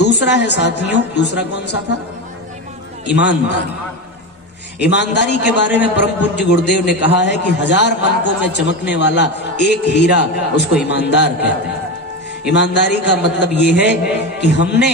दूसरा है साथियों, दूसरा कौन सा था? ईमानदारी। ईमानदारी के बारे में परम पूज्य गुरुदेव ने कहा है कि 1000 मनकों में चमकने वाला एक हीरा, उसको ईमानदार कहते हैं। ईमानदारी का मतलब ये है कि हमने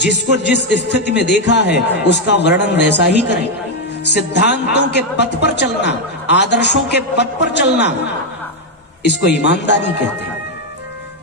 जिसको जिस स्थिति में देखा है उसका वर्णन वैसा ही करें। सिद्धांतों के पथ पर चलना, आदर्शों के पथ पर चलना, इसको ईमानदारी कहते हैं।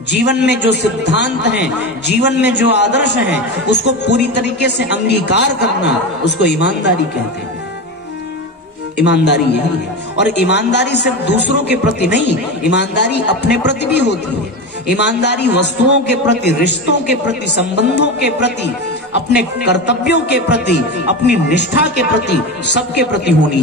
जीवन में जो सिद्धांत हैं, जीवन में जो आदर्श हैं, उसको पूरी तरीके से अंगीकार करना, उसको ईमानदारी कहते हैं। ईमानदारी यही है। और ईमानदारी सिर्फ दूसरों के प्रति नहीं, ईमानदारी अपने प्रति भी होती है। ईमानदारी वस्तुओं के प्रति, रिश्तों के प्रति, संबंधों के प्रति, अपने कर्तव्यों के प्रति, अपनी निष्ठा के प्रति, सबके प्रति होनी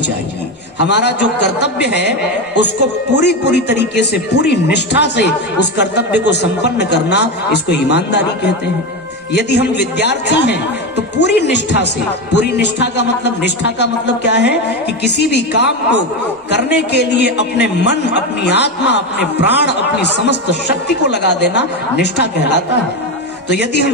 चाहिए। हमारा जो कर्तव्य है उसको पूरी तरीके से, पूरी निष्ठा से उस कर्तव्य को संपन्न करना, इसको ईमानदारी कहते हैं। यदि हम विद्यार्थी हैं तो पूरी निष्ठा से, पूरी निष्ठा का मतलब, निष्ठा का मतलब क्या है कि किसी भी काम को करने के लिए अपने मन, अपनी आत्मा, अपने प्राण, अपनी समस्त शक्ति को लगा देना निष्ठा कहलाता है। तो यदि हम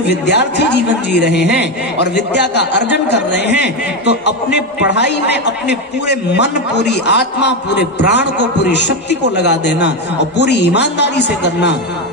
विद्यार्थी जीवन जी रहे हैं और विद्या का अर्जन कर रहे हैं, तो अपने पढ़ाई में अपने पूरे मन, पूरी आत्मा, पूरे प्राण को, पूरी शक्ति को लगा देना और पूरी ईमानदारी से करना,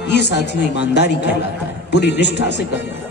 ये साथियों ईमानदारी कहलाता है। पूरी निष्ठा से करना।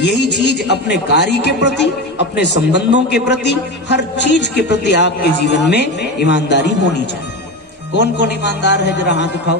यही चीज अपने कार्य के प्रति, अपने संबंधों के प्रति, हर चीज के प्रति आपके जीवन में ईमानदारी होनी चाहिए। कौन कौन ईमानदार है, जरा हाथ उठाओ।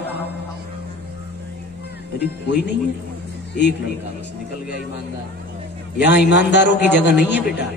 अरे कोई नहीं है, एक लड़का बस निकल गया ईमानदार। यहाँ ईमानदारों की जगह नहीं है बेटा,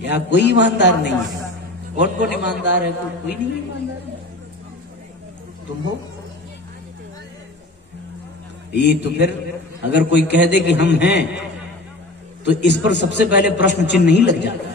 यहाँ कोई ईमानदार नहीं है। कौन कौन ईमानदार है? तो कोई नहीं ईमानदार। तुम हो? ये तो फिर अगर कोई कह दे कि हम हैं, तो इस पर सबसे पहले प्रश्न चिन्ह नहीं लग जाता।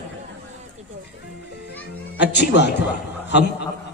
अच्छी बात है, हम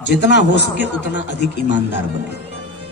जितना हो सके उतना अधिक ईमानदार बने।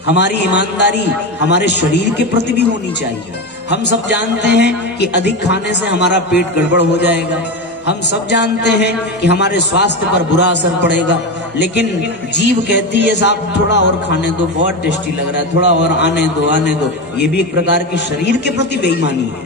हमारी ईमानदारी हमारे शरीर के प्रति भी होनी चाहिए। हम सब जानते हैं कि अधिक खाने से हमारा पेट गड़बड़ हो जाएगा। हम सब जानते हैं कि हमारे स्वास्थ्य पर बुरा असर पड़ेगा, लेकिन जीव कहती है साहब थोड़ा और खाने दो, बहुत टेस्टी लग रहा है, थोड़ा और आने दो, आने दो। ये भी एक प्रकार की शरीर के प्रति बेईमानी है।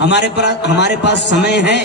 हमारे पास समय है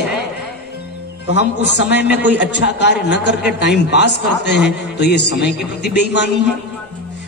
तो हम उस समय में कोई अच्छा कार्य न करके टाइम पास करते हैं, तो ये समय के प्रति बेईमानी है।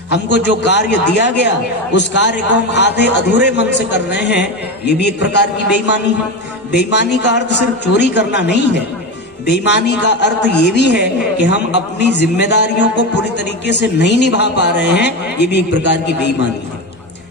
हमको जो कार्य दिया गया उस कार्य को हम आधे अधूरे मन से कर रहे हैं, ये भी एक प्रकार की बेईमानी है। बेईमानी का अर्थ सिर्फ चोरी करना नहीं है। बेईमानी का अर्थ ये भी है कि हम अपनी जिम्मेदारियों को पूरी तरीके से नहीं निभा पा रहे हैं, ये भी एक प्रकार की बेईमानी है।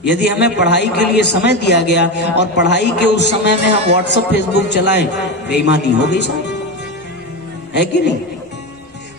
यदि हमें पढ़ाई के लिए समय दिया गया और पढ़ाई के उस समय में हम व्हाट्सएप, फेसबुक चलाएं, बेईमानी हो गई साहब, है कि नहीं?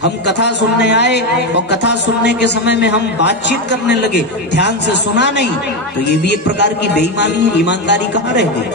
हम कथा सुनने आए और कथा सुनने के समय में हम बातचीत करने लगे, ध्यान से सुना नहीं, तो ये भी एक प्रकार की बेईमानी है। ईमानदारी कहाँ रह गई?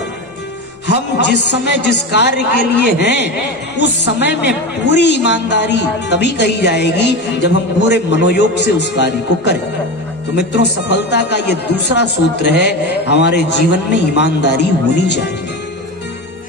हम जिस समय जिस कार्य के लिए हैं, उस समय में पूरी ईमानदारी तभी कही जाएगी जब हम पूरे मनोयोग से उस कार्य को करें। तो मित्रों, सफलता का ये दूसरा सूत्र है, हमारे जीवन में ईमानदारी होनी चाहिए।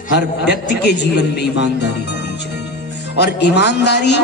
हर व्यक्ति के जीवन में ईमानदारी होनी चाहिए। और ईमानदारी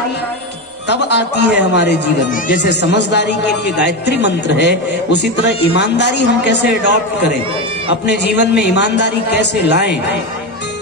तब आती है हमारे जीवन में, जैसे समझदारी के लिए गायत्री मंत्र है, उसी तरह ईमानदारी हम कैसे अडॉप्ट करें, अपने जीवन में ईमानदारी कैसे लाएं।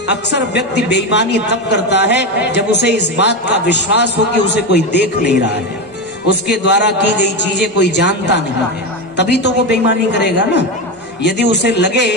अक्सर व्यक्ति बेईमानी तब करता है जब उसे इस बात का विश्वास हो कि उसे कोई देख नहीं रहा है, उसके द्वारा की गई चीजें कोई जानता नहीं है, तभी तो वो बेईमानी करेगा ना। यदि उसे लगे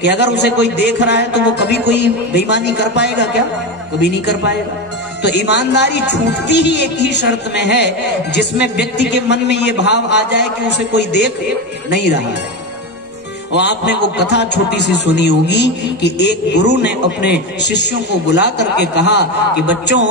कि अगर उसे कोई देख रहा है तो वो कभी कोई बेईमानी कर पाएगा क्या? कभी नहीं कर पाएगा। तो ईमानदारी छूटती ही एक ही शर्त में है, जिसमें व्यक्ति के मन में ये भाव आ जाए कि उसे कोई देख नहीं रहा है। और आपने वो कथा छोटी सी सुनी होगी कि एक गुरु ने अपने शिष्यों को बुला करके कहा कि बच्चों,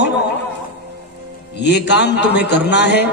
ये काम तुम्हें करना है,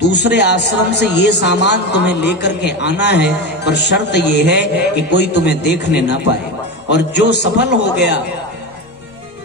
दूसरे आश्रम से ये सामान तुम्हें लेकर के आना है, पर शर्त ये है कि कोई तुम्हें देखने ना पाए। और जो सफल हो गया,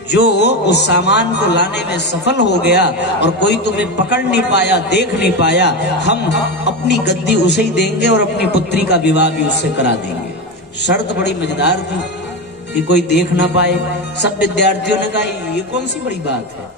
जो उस सामान को लाने में सफल हो गया और कोई तुम्हें पकड़ नहीं पाया, देख नहीं पाया, हम अपनी गद्दी उसे ही देंगे और अपनी पुत्री का विवाह भी उससे करा देंगे। शर्त बड़ी मजेदार थी कि कोई देख ना पाए। सब विद्यार्थियों ने कहा ये कौन सी बड़ी बात है,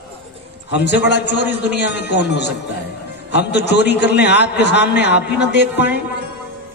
हमसे बड़ा चोर इस दुनिया में कौन हो सकता है, हम तो चोरी कर लें आपके सामने, आप ही ना देख पाए,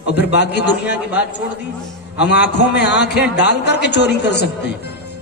और फिर बाकी दुनिया की बात छोड़ दी। हम आंखों में आंखें डाल करके चोरी कर सकते हैं,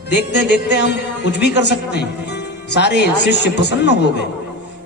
देखते देखते हम कुछ भी कर सकते हैं। सारे शिष्य प्रसन्न हो गए,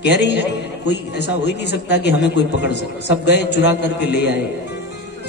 कह रही कोई ऐसा हो ही नहीं सकता कि हमें कोई पकड़ सके। सब गए चुरा करके ले आए,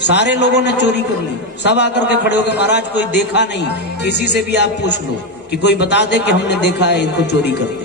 सारे लोगों ने चोरी कर ली। सब आकर के खड़े हो गए, महाराज कोई देखा नहीं, किसी से भी आप पूछ लो कि कोई बता दे कि हमने देखा है इनको चोरी करते।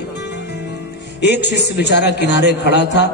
एक शिष्य बेचारा किनारे खड़ा था,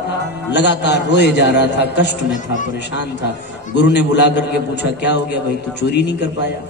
लगातार रोए जा रहा था, कष्ट में था, परेशान था। गुरु ने बुला करके पूछा क्या हो गया भाई, तू चोरी नहीं कर पाया?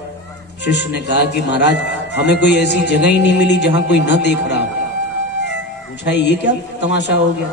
शिष्य ने कहा कि महाराज हमें कोई ऐसी जगह ही नहीं मिली जहां कोई न देख रहा हो। पूछा ये क्या तमाशा हो गया,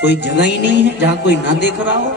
कोई जगह ही नहीं है जहां कोई ना देख रहा हो?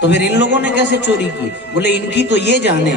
तो फिर इन लोगों ने कैसे चोरी की? बोले इनकी तो ये जाने,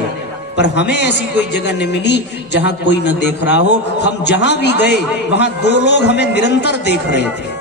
पर हमें ऐसी कोई जगह नहीं मिली जहां कोई न देख रहा हो। हम जहां भी गए वहां दो लोग हमें निरंतर देख रहे थे।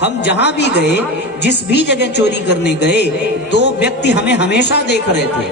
हम जहां भी गए, जिस भी जगह चोरी करने गए, दो व्यक्ति हमें हमेशा देख रहे थे।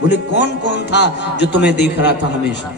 बोले कौन कौन था जो तुम्हें देख रहा था हमेशा?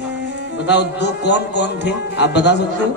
बताओ दो कौन कौन थे, आप बता सकते हो?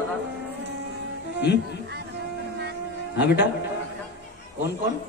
हाँ बेटा, कौन कौन?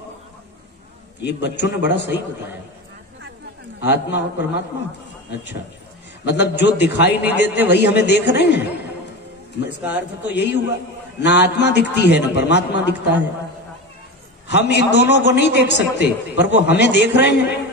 ये बच्चों ने बड़ा सही बताया, आत्मा और परमात्मा। अच्छा, मतलब जो दिखाई नहीं देते वही हमें देख रहे हैं। इसका अर्थ तो यही हुआ, ना आत्मा दिखती है ना परमात्मा दिखता है। हम इन दोनों को नहीं देख सकते, पर वो हमें देख रहे हैं।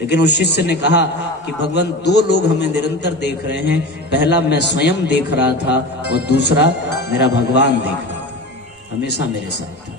लेकिन उस शिष्य ने कहा कि भगवान दो लोग हमें निरंतर देख रहे हैं, पहला मैं स्वयं देख रहा था और दूसरा मेरा भगवान देख रहा था, हमेशा मेरे साथ था।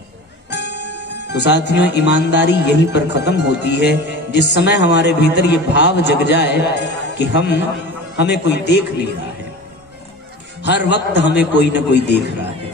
तो साथियों, ईमानदारी यहीं पर खत्म होती है जिस समय हमारे भीतर ये भाव जग जाए कि हमें कोई देख नहीं रहा है, हर वक्त हमें कोई ना कोई देख रहा है।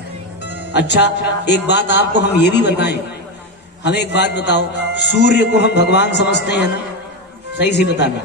अच्छा, एक बात आपको हम ये भी बताएं, हमें एक बात बताओ, सूर्य को हम भगवान समझते हैं ना? सही से बताना।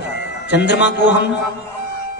चंद्रमा को हम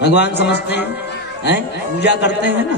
भगवान समझते हैं, पूजा करते हैं ना?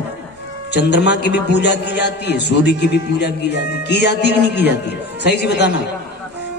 चंद्रमा की भी पूजा की जाती है, सूर्य की भी पूजा की जाती है कि नहीं की जाती? सही से बताना।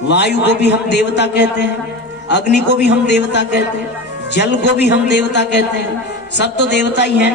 वायु को भी हम देवता कहते हैं, अग्नि को भी हम देवता कहते हैं, जल को भी हम देवता कहते हैं। सब तो देवता ही हैं,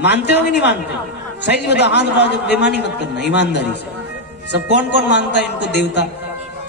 मानते हो कि नहीं मानते? सही से बताओ, हाथ उठाओ, बेईमानी मत करना, ईमानदारी से। सब कौन कौन मानता है इनको देवता?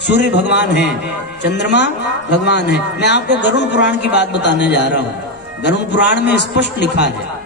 सूर्य भगवान है, चंद्रमा भगवान है। मैं आपको गरुड़ पुराण की बात बताने जा रहा हूँ। गरुड़ पुराण में स्पष्ट लिखा है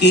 कि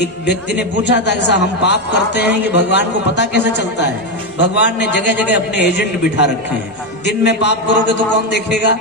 एक व्यक्ति ने पूछा था ऐसा हम पाप करते हैं ये भगवान को पता कैसे चलता है? भगवान ने जगह जगह अपने एजेंट बिठा रखे हैं। दिन में पाप करोगे तो कौन देखेगा?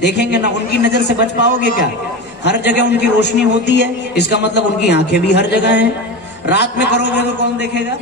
देखेंगे ना, उनकी नजर से बच पाओगे क्या? हर जगह उनकी रोशनी होती है, इसका मतलब उनकी आंखें भी हर जगह हैं। रात में करोगे तो कौन देखेगा?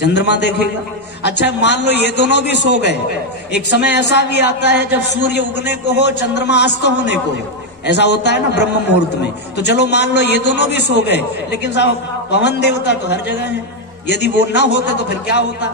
चंद्रमा देखेगा। अच्छा, मान लो ये दोनों भी सो गए, एक समय ऐसा भी आता है जब सूर्य उगने को हो, चंद्रमा अस्त होने को हो, ऐसा होता है ना ब्रह्म मुहूर्त में। तो चलो मान लो ये दोनों भी सो गए, लेकिन साहब पवन देवता तो हर जगह है। यदि वो ना होते तो फिर क्या होता?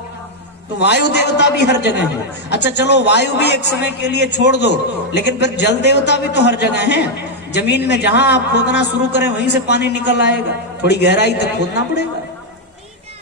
तो वायु देवता भी हर जगह है। अच्छा चलो, वायु भी एक समय के लिए छोड़ दो, लेकिन फिर जल देवता भी तो हर जगह है। जमीन में जहां आप खोदना शुरू करें वहीं से पानी निकल आएगा, थोड़ी गहराई तक खोदना पड़ेगा।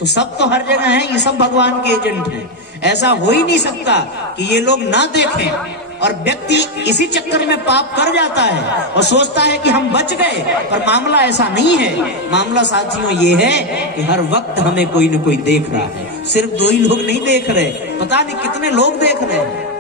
तो सब तो हर जगह है, ये सब भगवान के एजेंट हैं। ऐसा हो ही नहीं सकता कि ये लोग ना देखें। और व्यक्ति इसी चक्कर में पाप कर जाता है और सोचता है कि हम बच गए, पर मामला ऐसा नहीं है। मामला साथियों ये है कि हर वक्त हमें कोई न कोई देख रहा है। सिर्फ दो ही लोग नहीं देख रहे, पता नहीं कितने लोग देख रहे हैं।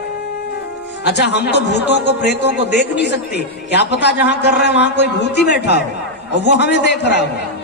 अच्छा, हम तो भूतों को प्रेतों को देख नहीं सकते, क्या पता जहां कर रहे हैं वहां कोई भूत ही बैठा हो और वो हमें देख रहा हो।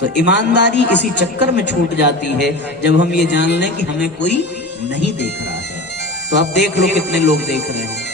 तो ईमानदारी इसी चक्कर में छूट जाती है जब हम ये जान लें कि हमें कोई नहीं देख रहा है। तो अब देख लो कितने लोग देख रहे हैं,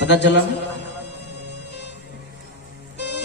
पता चला ना?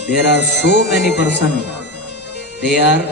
There are so many person, they are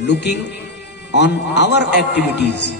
looking on our activities.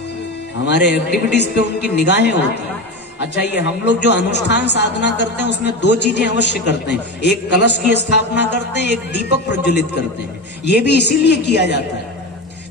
हमारे एक्टिविटीज पे उनकी निगाहें होती हैं। अच्छा, ये हम लोग जो अनुष्ठान साधना करते हैं उसमें दो चीजें अवश्य करते हैं, एक कलश की स्थापना करते हैं, एक दीपक प्रज्वलित करते हैं। ये भी इसीलिए किया जाता है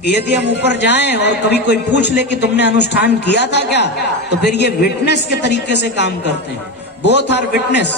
कि यदि हम ऊपर जाएं और कभी कोई पूछ ले कि तुमने अनुष्ठान किया था क्या, तो फिर ये विटनेस के तरीके से काम करते हैं। बोथ आर विटनेस,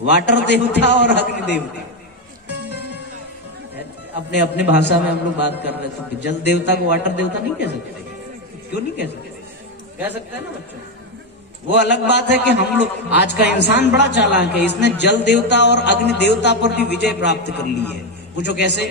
वाटर देवता और अग्नि देवता। अपने अपने भाषा में हम लोग बात कर रहे थे, जल देवता को वाटर देवता नहीं कह सकते? क्यों नहीं कह सकते? कह सकते हैं ना बच्चों। वो अलग बात है कि हम लोग, आज का इंसान बड़ा चालाक है, इसने जल देवता और अग्नि देवता पर भी विजय प्राप्त कर ली है। पूछो कैसे?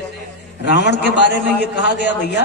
रावण के बारे में ये कहा गया भैया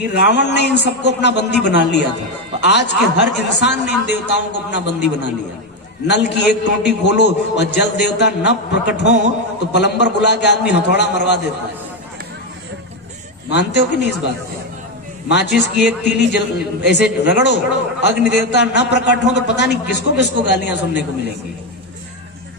कि रावण ने इन सबको अपना बंदी बना लिया था, तो आज के हर इंसान ने इन देवताओं को अपना बंदी बना लिया। नल की एक टोटी खोलो और जल देवता न प्रकट हो तो प्लम्बर बुला के आदमी हथौड़ा मरवा देता है। मानते हो कि नहीं इस बात को? माचिस की एक तीली जल ऐसे रगड़ो, अग्नि देवता न प्रकट हो तो पता नहीं किसको किसको गालियां सुनने को मिलेंगी।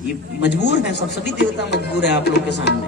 ये मजबूर है, सभी देवता मजबूर है आप लोग के सामने।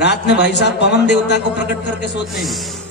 रात में भाई साहब पवन देवता को प्रकट करके सोते हैं,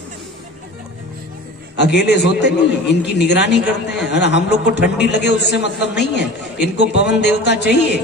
अकेले सोते नहीं, इनकी निगरानी करते हैं। हम लोग को ठंडी लगे उससे मतलब नहीं है, इनको पवन देवता चाहिए।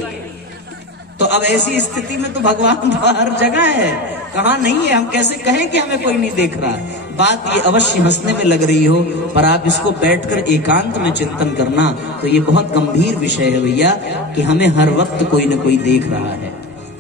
तो अब ऐसी स्थिति में तो भगवान तो हर जगह है, कहाँ नहीं है? हम कैसे कहें कि हमें कोई नहीं देख रहा? बात ये अवश्य हंसने में लग रही हो, पर आप इसको बैठकर एकांत में चिंतन करना तो ये बहुत गंभीर विषय है भैया, कि हमें हर वक्त कोई न कोई देख रहा है,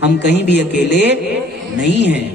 हम कहीं भी अकेले नहीं हैं।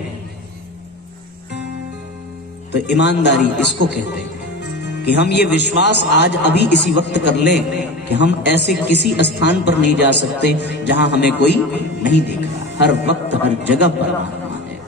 तो ईमानदारी इसको कहते हैं कि हम ये विश्वास आज अभी इसी वक्त कर लें कि हम ऐसे किसी स्थान पर नहीं जा सकते जहां हमें कोई नहीं देख रहा, हर वक्त हर जगह परमात्मा है।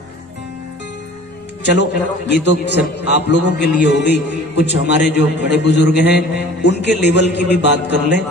चलो ये तो सिर्फ आप लोगों के लिए हो गई, कुछ हमारे जो बड़े बुजुर्ग हैं उनके लेवल की भी बात कर लें।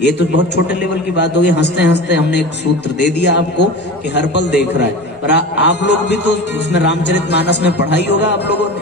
ये तो बहुत छोटे लेवल की बात होगी, हंसते हंसते हमने एक सूत्र दे दिया आपको कि हर पल देख रहा है, पर आप लोग भी तो उसमें रामचरितमानस में पढ़ा ही होगा आप लोगों ने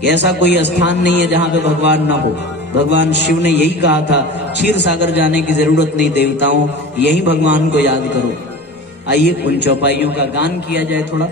कि ऐसा कोई स्थान नहीं है जहां पे भगवान ना हो। भगवान शिव ने यही कहा था, क्षीर सागर जाने की जरूरत नहीं देवताओं, यही भगवान को याद करो। आइए उन चौपाइयों का गान किया जाए थोड़ा।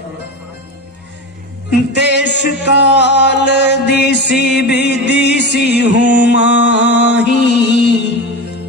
देश काल दिसी विदिसी हूँ माही,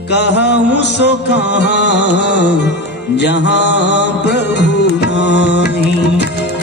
कहूँ सो कहाँ जहाँ प्रभु नाही,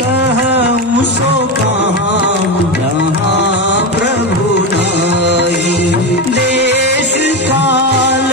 कहूँ सो कहाँ जहाँ प्रभु नाही। देश काल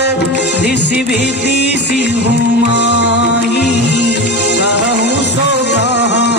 दिसी विदिसी हूँ माही, कहूँ सो कहाँ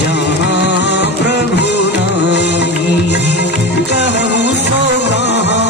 जहाँ प्रभु नाही, कहूँ सो कहाँ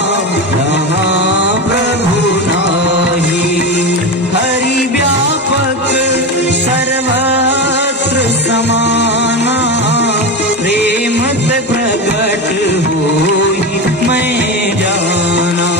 जहाँ प्रभु नाही। हरि व्यापक सर्वत्र समाना, प्रेम प्रगट होई मैं जाना,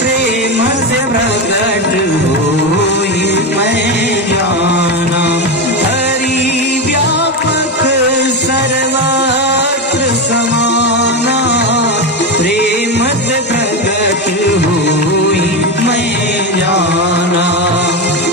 प्रेम से प्रगट होई मैं जाना। हरि व्यापक सर्वत्र समाना, प्रेम से प्रगट होई मैं जाना,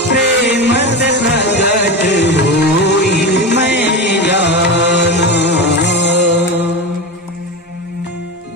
प्रेम से प्रगट होई मैं जाना।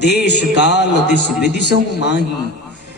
देश काल दिस विदिशों माही,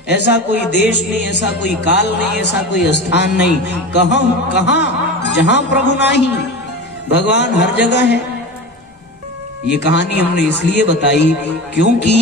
ऐसा कोई देश नहीं, ऐसा कोई काल नहीं, ऐसा कोई स्थान नहीं, कहूं कहां जहां प्रभु नाही। भगवान हर जगह है। ये कहानी हमने इसलिए बताई क्योंकि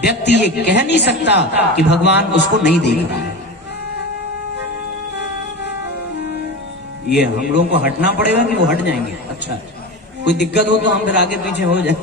व्यक्ति ये कह नहीं सकता कि भगवान उसको नहीं देख रहा है। ये हम लोगों को हटना पड़ेगा कि वो हट जाएंगे? अच्छा, कोई दिक्कत हो तो हम फिर आगे पीछे हो जाए।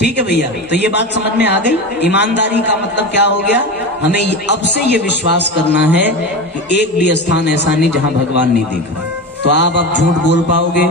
ठीक है भैया, तो ये बात समझ में आ गई। ईमानदारी का मतलब क्या हो गया? हमें अब से ये विश्वास करना है कि एक भी स्थान ऐसा नहीं जहां भगवान नहीं देख रहा। तो अब झूठ बोल पाओगे,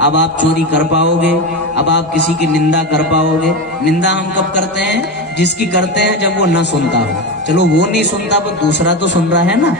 अब आप चोरी कर पाओगे, अब आप किसी की निंदा कर पाओगे। निंदा हम कब करते हैं? जिसकी करते हैं जब वो न सुनता हो। चलो वो नहीं सुनता पर दूसरा तो सुन रहा है ना,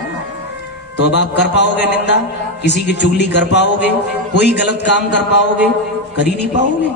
तो अब आप कर पाओगे निंदा? किसी की चुगली कर पाओगे? कोई गलत काम कर पाओगे? कर ही नहीं पाओगे,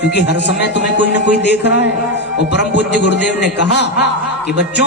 क्योंकि हर समय तुम्हें कोई ना कोई देख रहा है। और परम पूज्य गुरुदेव ने कहा कि बच्चों,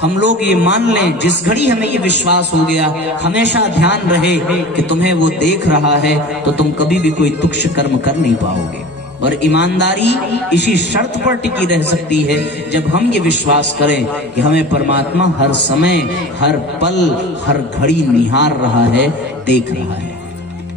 हम लोग ये मान लें, जिस घड़ी हमें ये विश्वास हो गया, हमेशा ध्यान रहे कि तुम्हें वो देख रहा है, तो तुम कभी भी कोई तुच्छ कर्म कर नहीं पाओगे। और ईमानदारी इसी शर्त पर टिकी रह सकती है जब हम ये विश्वास करें कि हमें परमात्मा हर समय, हर पल, हर घड़ी निहार रहा है, देख रहा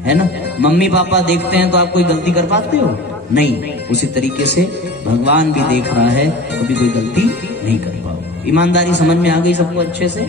है ना। मम्मी पापा देखते हैं तो आप कोई गलती कर पाते हो? नहीं। उसी तरीके से भगवान भी देख रहा है, कभी कोई गलती नहीं कर पाओगे। ईमानदारी समझ में आ गई सबको अच्छे से?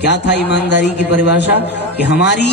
क्या था ईमानदारी की परिभाषा? कि हमारी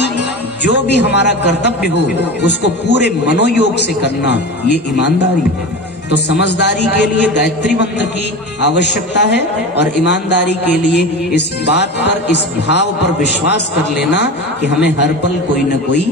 जो भी हमारा कर्तव्य हो उसको पूरे मनोयोग से करना, ये ईमानदारी है। तो समझदारी के लिए गायत्री मंत्र की आवश्यकता है, और ईमानदारी के लिए इस बात पर, इस भाव पर विश्वास कर लेना कि हमें हर पल कोई न कोई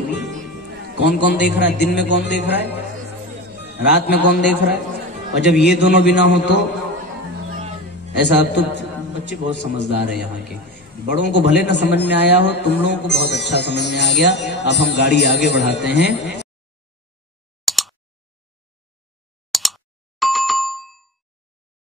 कौन कौन देख रहा है? दिन में कौन देख रहा है, रात में कौन देख रहा है? और जब ये दोनों भी ना हो तो ऐसा। अब तो बच्चे बहुत समझदार है यहाँ के, बड़ों को भले ना समझ में आया हो, तुम लोगों को बहुत अच्छा समझ में आ गया। अब हम गाड़ी आगे बढ़ाते हैं।